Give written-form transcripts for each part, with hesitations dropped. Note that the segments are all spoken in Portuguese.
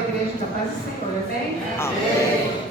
da igreja da paz do Senhor, amém? Amém.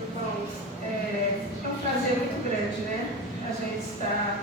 Irmãos, é um prazer muito grande, né? A gente está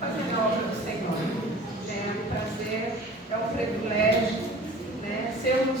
fazendo a obra do Senhor. É um prazer, é um privilégio, né? Sermos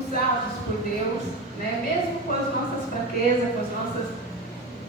usados por Deus, né? Mesmo com as nossas fraquezas, com as nossas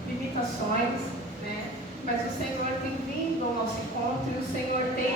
limitações, né? Mas o Senhor tem vindo ao nosso encontro e o Senhor tem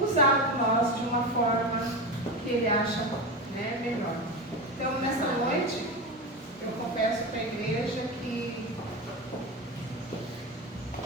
usado nós de uma forma que Ele acha, né, melhor. Então, nessa noite, eu confesso para a igreja que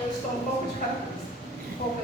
eu estou um pouco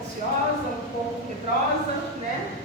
ansiosa, um pouco medrosa, né?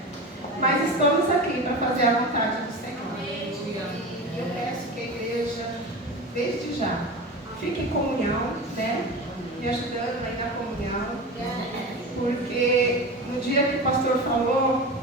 Mas estamos aqui para fazer a vontade do Senhor. E eu peço que a igreja, desde já, fique em comunhão, né? Me ajudando aí na comunhão. Porque no dia que o pastor falou,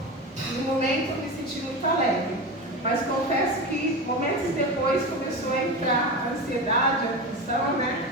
no momento eu me senti muito alegre. Mas confesso que momentos depois começou a entrar a ansiedade, a aflição, né?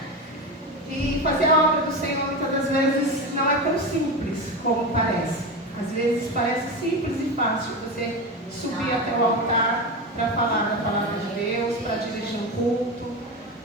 E fazer a obra do Senhor muitas das vezes não é tão simples como parece. Às vezes parece simples e fácil você subir até o altar para falar da palavra de Deus, para dirigir um culto,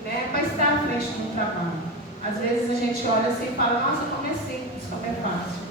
né? Para estar à frente de um trabalho. Às vezes a gente olha assim e fala, nossa, como é simples, como é fácil.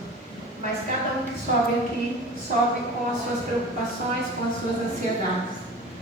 Mas cada um que sobe aqui, sobe com as suas preocupações, com as suas ansiedades.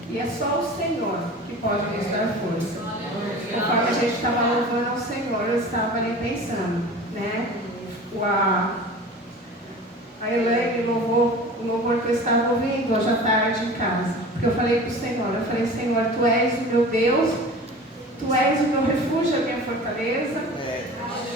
E é só o Senhor que pode nos dar força. Conforme a gente estava louvando ao Senhor, eu estava ali pensando, né? A Elaine louvou o louvor que eu estava ouvindo hoje à tarde em casa. Porque eu falei para o Senhor, Senhor, Tu és o meu Deus, Tu és o meu refúgio, a minha fortaleza.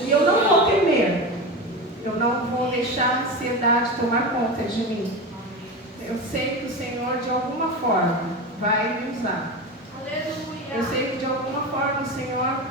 E eu não vou temer. Eu não vou deixar a ansiedade tomar conta de mim. Eu sei que o Senhor, de alguma forma, vai me usar. Eu sei que, de alguma forma, o Senhor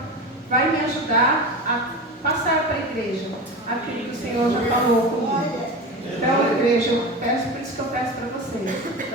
vai me ajudar a passar para a igreja aquilo que o Senhor já falou comigo. Então, igreja, eu peço, por isso que eu peço para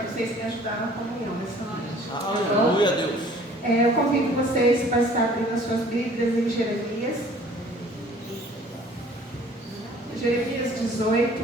vocês me ajudarem na comunhão nessa noite. Aleluia, Deus. Eu convido vocês para estar abrindo as suas Bíblias em Jeremias. Jeremias 18,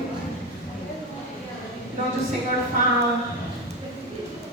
onde o Senhor fala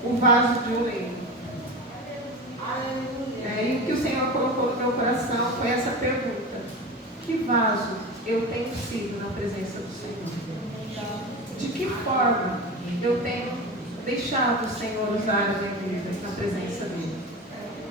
o vaso de oleiro. E o que o Senhor colocou no meu coração foi essa pergunta: que vaso eu tenho sido na presença do Senhor? De que forma eu tenho deixado o Senhor usar a minha vida na presença dele?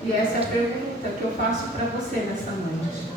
E essa é a pergunta que eu faço para você nessa noite.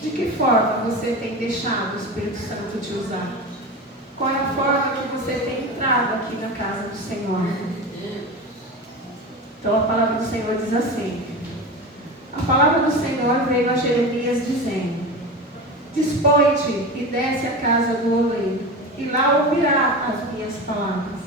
De que forma você tem deixado o Espírito Santo te usar? Qual é a forma que você tem entrado aqui na casa do Senhor? Então a palavra do Senhor diz assim: a palavra do Senhor veio a Jeremias dizendo: dispõe-te e desce à casa do oleiro, e lá ouvirá as minhas palavras.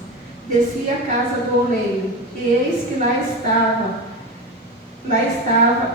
Desci à casa do oleiro, e eis que lá estava,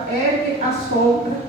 ergue a sombra,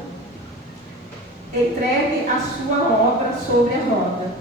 entregue a sua obra sobre a roda,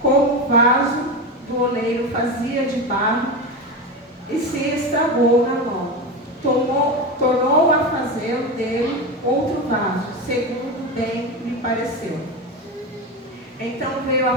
como o vaso do oleiro fazia de barro, e se estragou na mão. Tornou a fazer dele outro vaso, segundo bem lhe pareceu. Então veio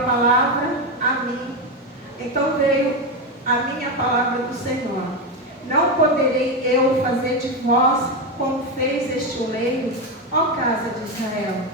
a minha palavra do Senhor: não poderei eu fazer de vós como fez este oleiro, ó casa de Israel?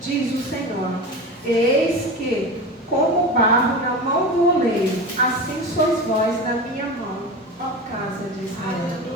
Diz o Senhor: eis que, como barro na mão do oleiro, assim sois vós na minha mão, ó casa de Israel.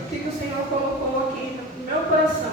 O que o Senhor colocou aqui no meu coração,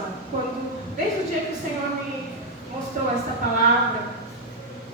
desde o dia que o Senhor me mostrou essa palavra,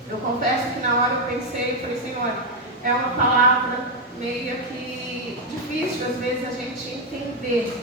eu confesso que na hora eu pensei, falei, Senhor, é uma palavra meio que difícil às vezes a gente entender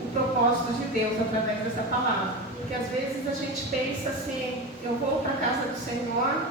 o propósito de Deus através dessa palavra. Porque às vezes a gente pensa assim: eu vou para a casa do Senhor,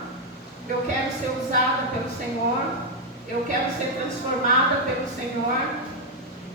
eu quero ser usada pelo Senhor, eu quero ser transformada pelo Senhor,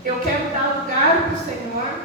eu quero dar lugar para o Senhor.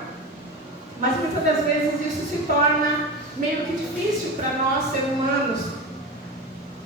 Mas muitas das vezes isso se torna meio que difícil para nós, seres humanos,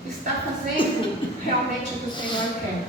estar fazendo realmente o que o Senhor quer.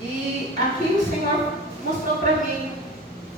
E aqui o Senhor mostrou para mim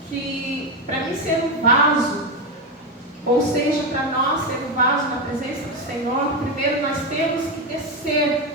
que, para mim ser um vaso, ou seja, para nós ser um vaso na presença do Senhor, primeiro nós temos que descer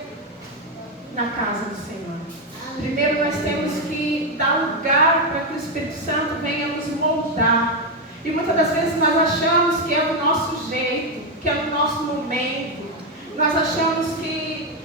na casa do Senhor. Primeiro nós temos que dar lugar para que o Espírito Santo venha nos moldar. E muitas das vezes nós achamos que é do nosso jeito, que é do nosso momento. Nós achamos que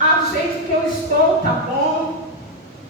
do jeito que eu estou tá bom,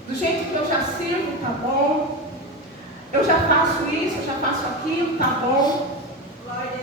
do jeito que eu já sirvo tá bom, eu já faço isso, eu já faço aquilo, tá bom.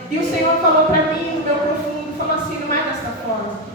E o Senhor falou para mim, no meu profundo, falou assim, não é dessa forma.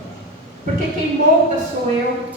Porque quem molda sou eu,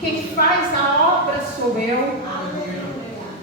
quem faz a obra sou eu.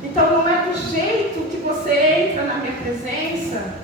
Então não é do jeito que você entra na minha presença,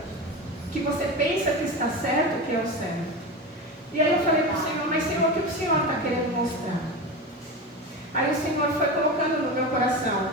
que você pensa que está certo, que é o certo. E aí eu falei para o Senhor, mas Senhor, o que o Senhor está querendo mostrar? Aí o Senhor foi colocando no meu coração,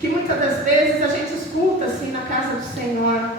que muitas das vezes a gente escuta assim na casa do Senhor,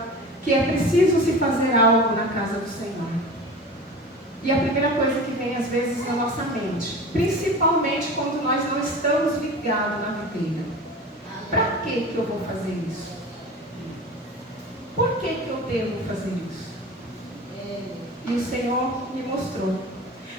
que é preciso se fazer algo na casa do Senhor. E a primeira coisa que vem às vezes na nossa mente, principalmente quando nós não estamos ligados na videira. Para que eu vou fazer isso? Por que eu devo fazer isso? E o Senhor me mostrou.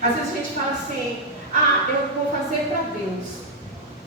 Às vezes a gente fala assim, eu vou fazer para Deus.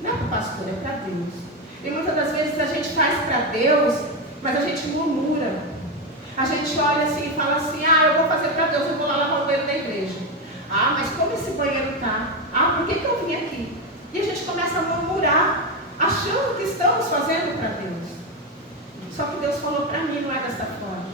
Não é para o pastor, é para Deus. E muitas das vezes a gente faz para Deus, mas a gente murmura. A gente olha assim e fala assim, eu vou fazer para Deus, eu vou lá lavar o banheiro da igreja. Mas como esse banheiro está? Por que eu vim aqui? E a gente começa a murmurar, achando que estamos fazendo para Deus. Só que Deus falou para mim, não é dessa forma.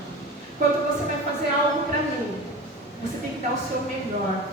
Quando você vai fazer algo para mim, você tem que dar o seu melhor.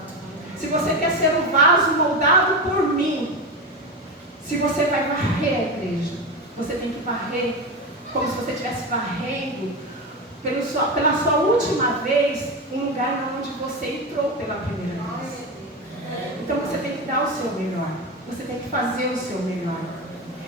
Se você quer ser um vaso moldado por mim, se você vai varrer a igreja, você tem que varrer como se você estivesse varrendo pela sua última vez, um lugar onde você entrou pela primeira vez. Então você tem que dar o seu melhor. Você tem que fazer o seu melhor.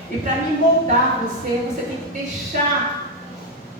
E para me moldar você tem que deixar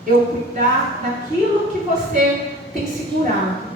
eu cuidar daquilo que você tem segurado.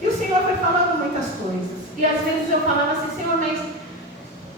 E o Senhor foi falando muitas coisas. E às vezes eu falava assim, Senhor, mas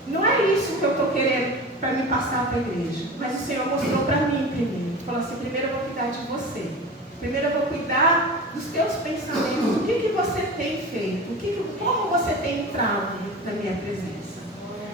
não é isso que eu estou querendo para me passar para a igreja. Mas o Senhor mostrou para mim primeiro. Falou assim, primeiro eu vou cuidar de você. Primeiro eu vou cuidar dos teus pensamentos. O que você tem feito? Como você tem entrado na minha presença?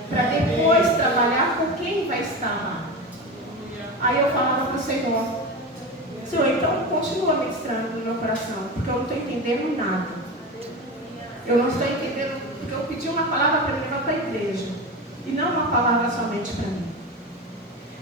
Para depois trabalhar com quem vai estar lá. Aí eu falava para o Senhor, então continua ministrando no meu coração, porque eu não estou entendendo nada. Eu não estou entendendo, porque eu pedi uma palavra para levar para a igreja, e não uma palavra somente para mim.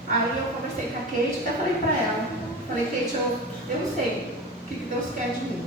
Aí eu conversei com a Kate, até falei para ela, Kate, eu não sei o que Deus quer de mim.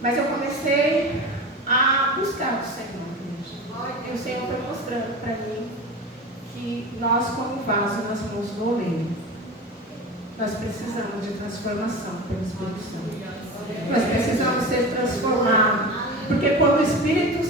Mas eu comecei a buscar o Senhor. E o Senhor foi mostrando para mim que nós, como vaso nas mãos do oleiro, nós precisamos de transformação pelo Espírito Santo. Nós precisamos ser transformados. Porque quando o Espírito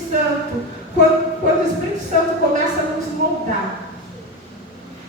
Santo começa a nos moldar,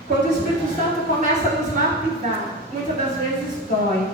quando o Espírito Santo começa a nos lapidar, muitas das vezes dói.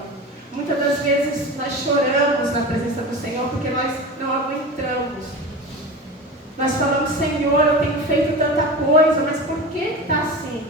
Muitas das vezes nós choramos na presença do Senhor porque nós não aguentamos. Nós falamos, Senhor, eu tenho feito tanta coisa, mas por que está assim?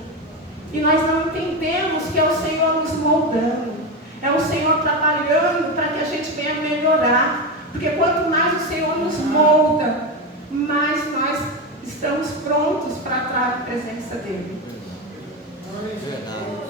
E nós não entendemos que é o Senhor nos moldando. É o Senhor trabalhando para que a gente venha melhorar. Porque quanto mais o Senhor nos molda, mais nós estamos prontos para entrar na presença dEle.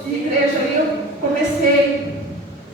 E igreja, eu comecei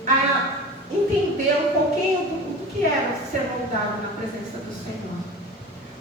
a entender um pouquinho do que era ser moldado na presença do Senhor.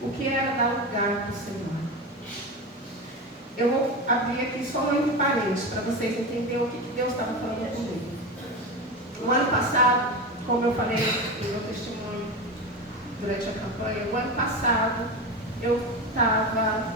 O que era dar lugar para o Senhor. Eu vou abrir aqui só um parênteses para vocês entenderem o que Deus estava falando comigo. No ano passado, como eu falei no meu testemunho durante a campanha, o ano passado eu estava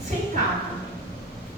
sentada.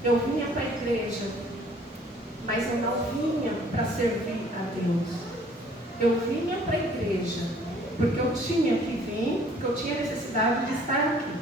Eu vinha para a igreja, mas eu não vinha para servir a Deus. Eu vinha para a igreja porque eu tinha que vir, porque eu tinha necessidade de estar aqui.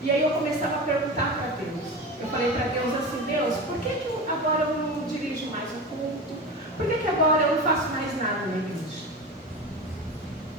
E aí eu começava a perguntar para Deus. Eu falei para Deus assim, Deus, por que agora eu não dirijo mais o culto? Por que agora eu não faço mais nada na igreja?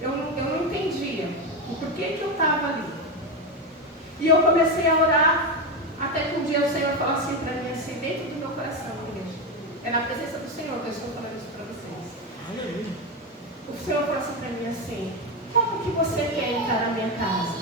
Eu não entendia o porquê que eu estava ali. E eu comecei a orar, até que um dia o Senhor falou assim para mim, assim, dentro do meu coração, igreja. É na presença do Senhor que eu estou falando isso para vocês. Aleluia. O Senhor falou assim para mim assim, como que você quer entrar na minha casa?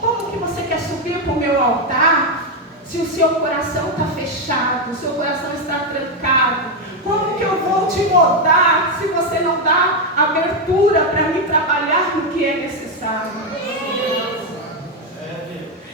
Como que você quer subir para o meu altar se o seu coração está fechado, o seu coração está trancado? Como que eu vou te moldar se você não dá abertura para me trabalhar no que é necessário?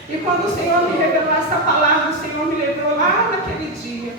E quando o Senhor me revelou essa palavra, o Senhor me levou lá naquele dia.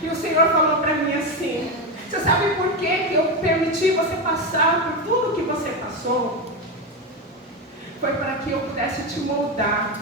E o Senhor falou para mim assim: você sabe por que eu permiti você passar por tudo que você passou? Foi para que eu pudesse te moldar.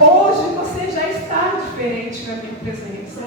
Hoje você já está diferente na minha presença.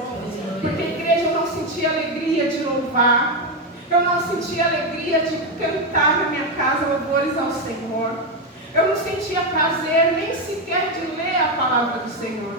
Porque, igreja, eu não senti alegria de louvar. Eu não senti alegria de cantar na minha casa louvores ao Senhor. Eu não sentia prazer nem sequer de ler a palavra do Senhor.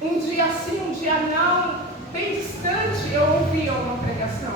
Um dia sim, um dia não, bem distante, eu ouvia uma pregação.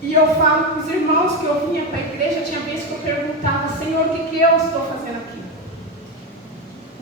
E eu falo para os irmãos que eu vinha para a igreja, tinha vezes que eu perguntava: Senhor, o que eu estou fazendo aqui?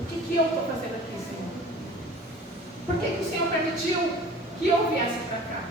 O que eu estou fazendo aqui, Senhor? Por que o Senhor permitiu que eu viesse para cá?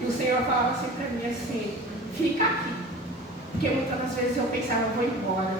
E o Senhor falava assim para mim assim: fica aqui. Porque muitas das vezes eu pensava: eu vou embora.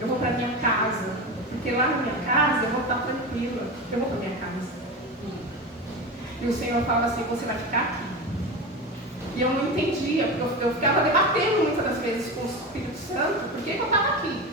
Eu vou para minha casa. Porque lá na minha casa eu vou estar tranquila. Eu vou para minha casa. E o Senhor falava assim: você vai ficar aqui. E eu não entendia, porque eu ficava debatendo muitas das vezes com o Espírito Santo, por que eu estava aqui?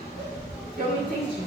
Eu não entendi.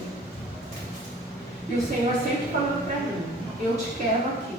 E o Senhor sempre falando para mim: eu te quero aqui.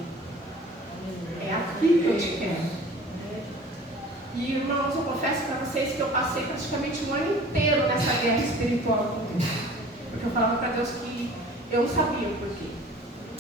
É aqui que eu te quero. E, irmãos, eu confesso para vocês que eu passei praticamente um ano inteiro nessa guerra espiritual com Deus. Porque eu falava para Deus que eu não sabia o porquê.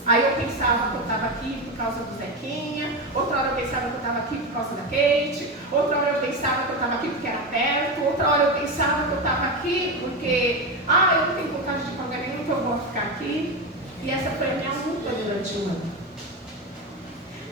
Aí eu pensava que eu estava aqui por causa do Zequinha, outra hora eu pensava que eu estava aqui por causa da Kate, outra hora eu pensava que eu estava aqui porque era perto, outra hora eu pensava que eu estava aqui porque, eu não tenho vontade de pagar nenhum, então eu vou ficar aqui. E essa foi a minha luta durante o ano.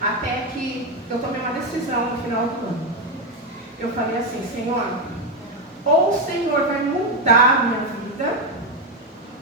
Até que eu tomei uma decisão no final do ano. Eu falei assim: Senhor, ou o Senhor vai mudar a minha vida,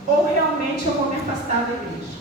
ou realmente eu vou me afastar da igreja.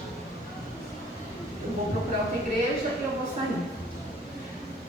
Eu vou procurar outra igreja e eu vou sair.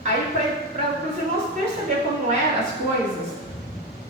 Aí, para os irmãos perceberem como eram as coisas,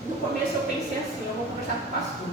no começo eu pensei assim: eu vou conversar com o pastor.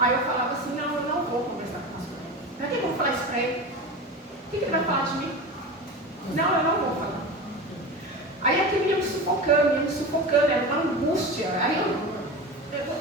Aí eu falava assim: não, eu não vou conversar com o pastor. Para que eu vou falar isso para ele? O que ele vai falar de mim? Não, eu não vou falar. Aí aquilo ia me sufocando, era uma angústia. Aí eu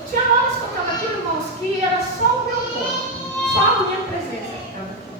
tinha horas que eu estava aqui, irmãos, que era só o meu corpo, só a minha presença que estava aqui.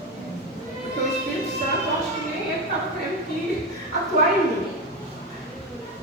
Porque o Espírito Santo, eu acho que nem ele estava querendo que atuar em mim.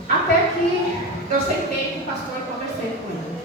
Até que eu sentei com o pastor e conversei com ele.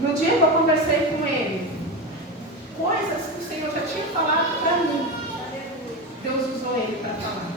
No dia que eu conversei com ele, coisas que o Senhor já tinha falado para mim, Deus usou ele para falar.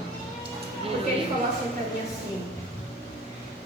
Porque ele falou assim para mim assim: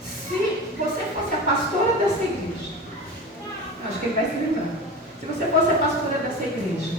se você fosse a pastora dessa igreja, acho que ele vai se lembrar, se você fosse a pastora dessa igreja,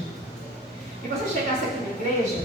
e você chegasse aqui na igreja,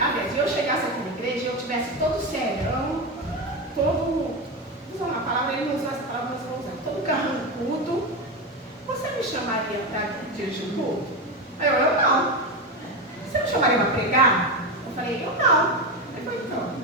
aliás, eu chegasse aqui na igreja e eu tivesse todo serão, todo, usando a palavra, ele não usou essa palavra, mas vou usar, todo carrancudo, você me chamaria para dirigir o culto? Eu não. Você me chamaria para pregar? Eu falei: eu não. Ele falou: então.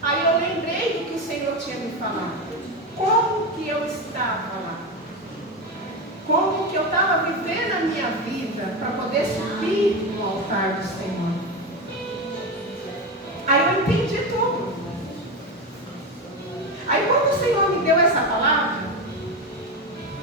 Aí eu lembrei do que o Senhor tinha me falado. Como que eu estava lá? Como que eu estava vivendo a minha vida para poder subir no altar do Senhor? Aí eu entendi tudo. Aí quando o Senhor me deu essa palavra,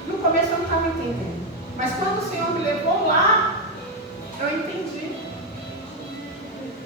no começo eu não estava entendendo. Mas quando o Senhor me levou lá, eu entendi.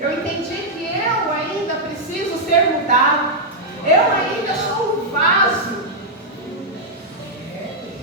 Eu entendi que eu ainda preciso ser mudado. Eu ainda sou um vaso.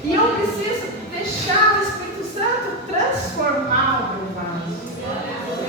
E eu preciso deixar o Espírito Santo transformar o meu vaso.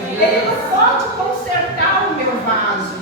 Ele não pode consertar o meu vaso,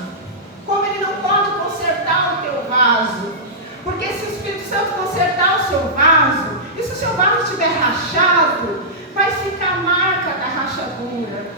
como ele não pode consertar o teu vaso. Porque se o Espírito Santo consertar o seu vaso, e se o seu vaso estiver rachado, vai ficar a marca da rachadura.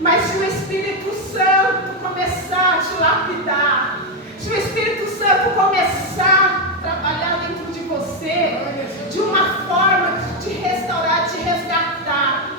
Mas se o Espírito Santo começar a te lapidar, se o Espírito Santo começar a trabalhar dentro de você, de uma forma de restaurar, de resgatar,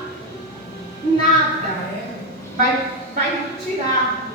nada vai me tirar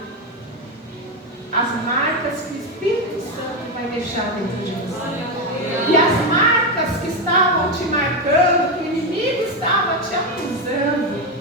deixar dentro de você. E as marcas que estavam te marcando, que o inimigo estava te acusando,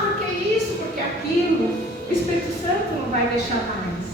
porque isso, porque aquilo, o Espírito Santo não vai deixar mais.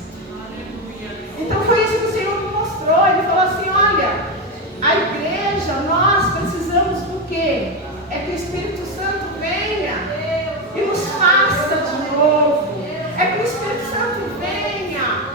Então foi isso que o Senhor me mostrou. Ele falou assim: olha, a igreja, nós precisamos do quê? É que o Espírito Santo venha e nos faça de novo. É que o Espírito Santo venha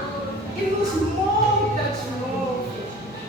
e nos molda de novo.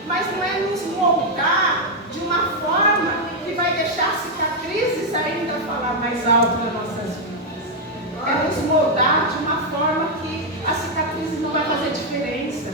Mas não é nos moldar de uma forma que vai deixar cicatrizes ainda falar mais alto nas nossas vidas. É nos moldar de uma forma que a cicatriz não vai fazer diferença.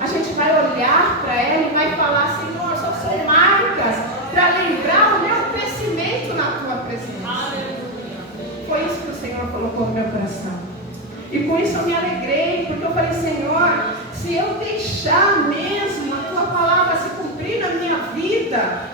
A gente vai olhar para ela e vai falar: Senhor, só são marcas para lembrar o meu crescimento na tua presença. Foi isso que o Senhor colocou no meu coração. E com isso eu me alegrei, porque eu falei: Senhor, se eu deixar mesmo a tua palavra se cumprir na minha vida,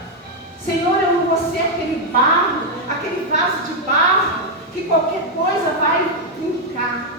Senhor, eu não vou ser aquele barro, aquele vaso de barro, que qualquer coisa vai brincar,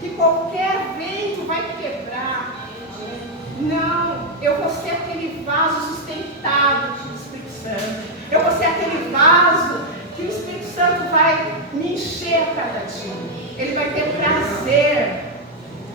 que qualquer vento vai quebrar. Não, eu vou ser aquele vaso sustentado pelo Espírito Santo. Eu vou ser aquele vaso que o Espírito Santo vai me encher a cada dia. Ele vai ter prazer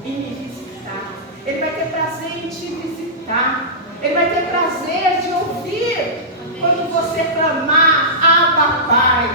em me visitar. Ele vai ter prazer em te visitar. Ele vai ter prazer de ouvir quando você clamar: Abba, Pai.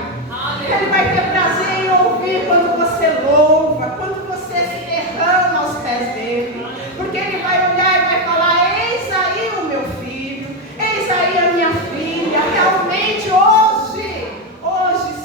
Ele vai ter prazer em ouvir quando você louva, quando você se derrama aos pés dele. Porque ele vai olhar e vai falar: eis aí o meu filho, eis aí a minha filha. Realmente hoje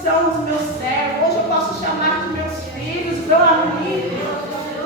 são os meus servos. Hoje eu posso chamar de meus filhos, meu amigo.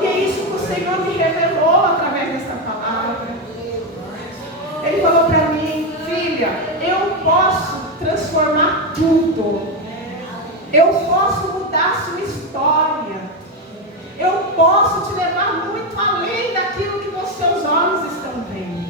E é isso que o Senhor me revelou através dessa palavra. Ele falou para mim: filha, eu posso transformar tudo. Eu posso mudar a sua história. Eu posso te levar muito além daquilo que os seus olhos estão vendo.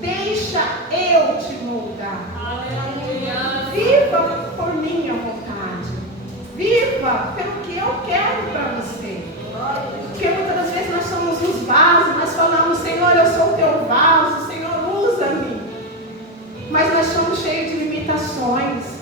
Deixa eu te moldar. Viva por minha vontade. Viva pelo que eu quero para você. Porque muitas das vezes nós somos os vasos, nós falamos: Senhor, eu sou o teu vaso, Senhor, usa-me. Mas nós somos cheios de limitações.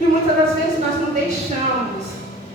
E muitas das vezes nós não deixamos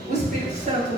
o Espírito Santo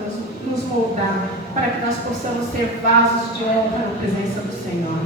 nos moldar, para que nós possamos ser vasos de honra na presença do Senhor.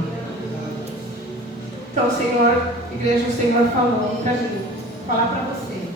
Então, Senhor, igreja, o Senhor falou para mim, falar para você,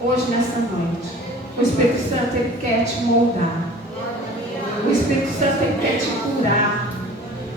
hoje, nessa noite, o Espírito Santo, ele quer te moldar. O Espírito Santo, ele quer te curar.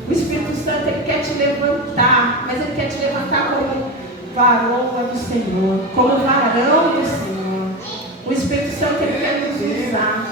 O Espírito Santo, ele quer te levantar, mas ele quer te levantar como varoa do Senhor, como varão do Senhor. O Espírito Santo, ele quer nos usar.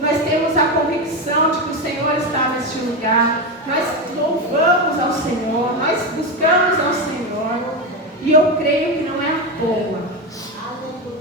Nós temos a convicção de que o Senhor está neste lugar. Nós louvamos ao Senhor, nós buscamos ao Senhor. E eu creio que não é à toa.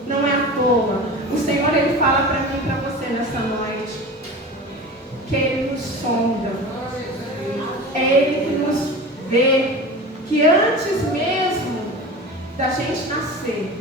Não é à toa. O Senhor, ele fala para mim e para você nessa noite que Ele nos sonda. É Ele que nos vê. Que antes mesmo da gente nascer,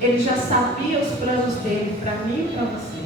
Ele já sabia os planos dele para mim e para você.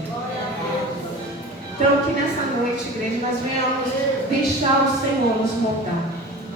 Então, que nessa noite, igreja, nós venhamos deixar o Senhor nos moldar.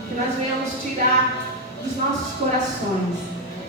Que nós venhamos tirar dos nossos corações.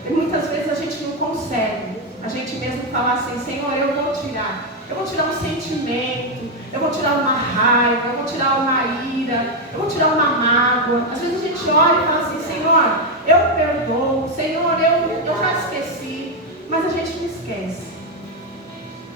E muitas vezes a gente não consegue. A gente mesmo falar assim: Senhor, eu vou tirar. Eu vou tirar um sentimento. Eu vou tirar uma raiva. Eu vou tirar uma ira. Eu vou tirar uma mágoa. Às vezes a gente olha e fala assim: Senhor, eu perdoo. Senhor, eu já esqueci. Mas a gente não esquece.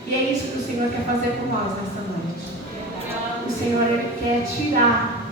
E é isso que o Senhor quer fazer por nós nessa noite. O Senhor, Ele quer tirar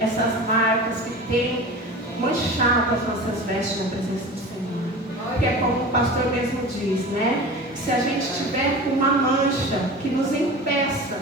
essas marcas que têm manchado as nossas vestes na presença do Senhor. Porque é como o pastor mesmo diz, né? Que se a gente tiver uma mancha que nos impeça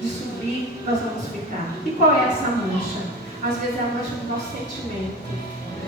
de subir, nós vamos ficar. E qual é essa mancha? Às vezes é a mancha do nosso sentimento.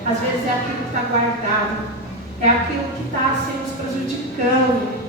Às vezes é aquilo que está guardado. É aquilo que está assim, nos prejudicando.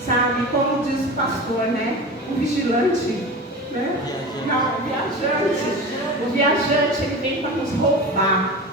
Sabe, como diz o pastor, né? O vigilante, né? Não, o viajante. O viajante, ele vem para nos roubar.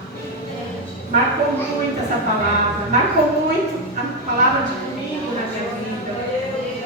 Marcou muito essa palavra. Marcou muito a palavra de domingo na minha vida.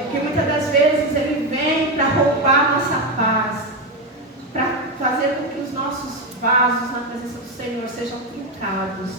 Porque muitas das vezes ele vem para roubar a nossa paz. Para fazer fazer com que os nossos vasos na presença do Senhor sejam trincados.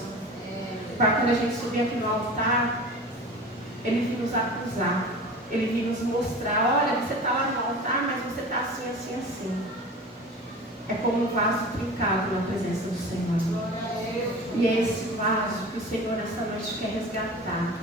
Para quando a gente subir aqui no altar, Ele vir nos acusar, Ele vir nos mostrar, olha, você está lá no altar, mas você está assim, assim, assim. É como um vaso trincado na presença do Senhor. E é esse vaso que o Senhor nessa noite quer resgatar.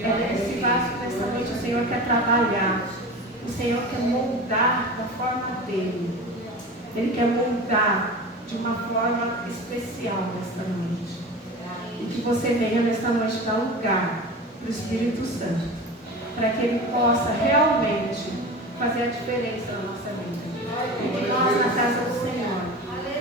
É esse vaso que nessa noite o Senhor quer trabalhar. O Senhor quer moldar da forma dele. Ele quer moldar de uma forma especial nesta noite. E que você venha nesta noite dar lugar para o Espírito Santo, para que Ele possa realmente fazer a diferença na nossa vida. E que nós, na casa do Senhor,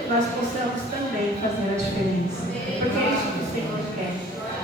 nós possamos também fazer a diferença. Porque é isso que o Senhor quer.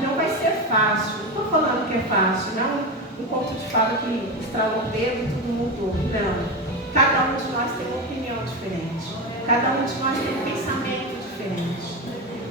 Não vai ser fácil. Não estou falando que é fácil. Não um conto de fada que estralou o dedo e tudo mudou. Não. Cada um de nós tem uma opinião diferente. Cada um de nós tem um pensamento diferente.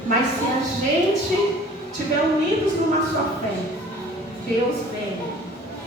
Mas se a gente estiver unidos numa só fé, Deus vem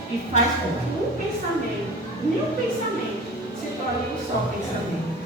e faz com que um pensamento, nenhum pensamento, se torne um só pensamento.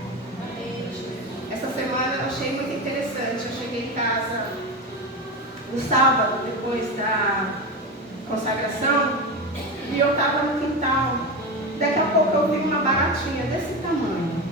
Essa semana eu achei muito interessante. Eu cheguei em casa no sábado, depois da consagração, e eu estava no quintal. Daqui a pouco eu vi uma baratinha desse tamanho.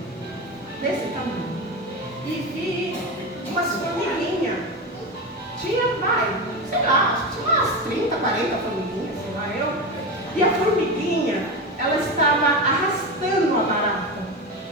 E vi umas formiguinhas. Tinha, sei lá, tinha umas 30, 40 formiguinhas, sei lá eu. E a formiguinha, ela estava arrastando a barata.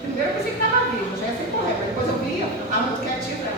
Primeiro eu pensei que estava viva, já ia sair correndo. Depois eu vi, ela muito quietinha,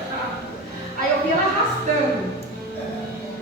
aí eu vi ela arrastando.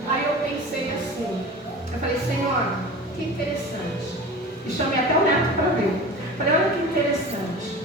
Aí eu pensei assim, eu falei, Senhor, que interessante. E chamei até o neto para ver. Falei, olha que interessante.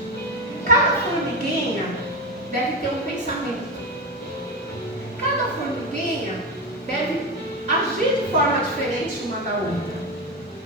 Cada formiguinha deve ter um pensamento. Cada formiguinha deve agir de forma diferente uma da outra.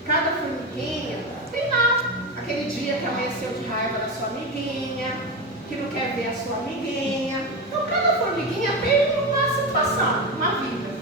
Cada formiguinha tem lá aquele dia que amanheceu de raiva da sua amiguinha, que não quer ver a sua amiguinha. Então cada formiguinha tem uma situação, uma vida.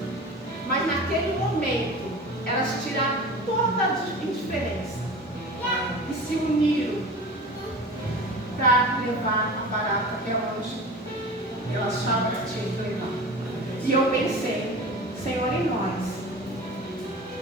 Mas naquele momento, elas tiraram toda a indiferença e se uniram para levar a barata até onde elas achavam que tinha que levar. E eu pensei, Senhor, em nós,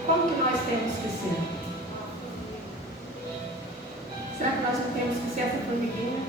como que nós temos que ser? Será que nós não temos que ser essa formiguinha?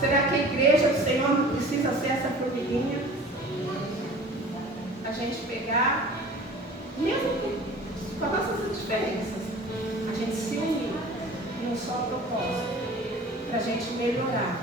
Será que a igreja do Senhor não precisa ser essa formiguinha? A gente pegar, mesmo com as nossas diferenças, a gente se unir em um só propósito, para a gente melhorar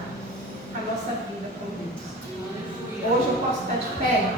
a nossa vida com Deus. Hoje eu posso estar de pé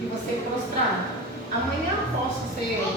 e você prostrado. Amanhã eu posso ser eu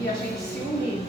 e a gente se unir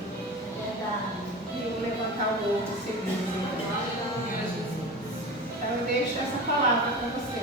e um levantar o outro e seguir. Então eu deixo essa palavra para você.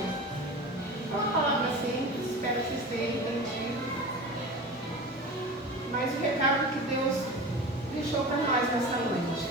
É uma palavra simples, espero que vocês tenham entendido. Mas o recado que Deus deixou para nós nessa noite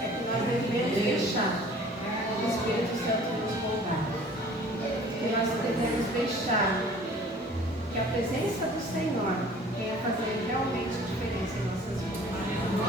é que nós devemos deixar o Espírito Santo nos moldar. Que nós devemos deixar que a presença do Senhor venha fazer realmente diferença em nossas vidas.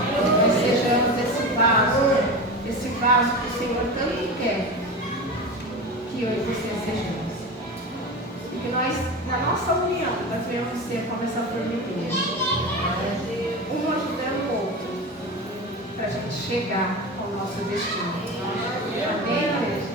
Que nós sejamos esse vaso que o Senhor tanto quer que eu e você sejamos. E que nós, na nossa união, nós venhamos ser como essa formiguinha. Um ajudando o outro para a gente chegar ao nosso destino. Amém, igreja?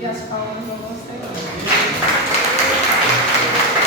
E as palmas ao nosso Senhor.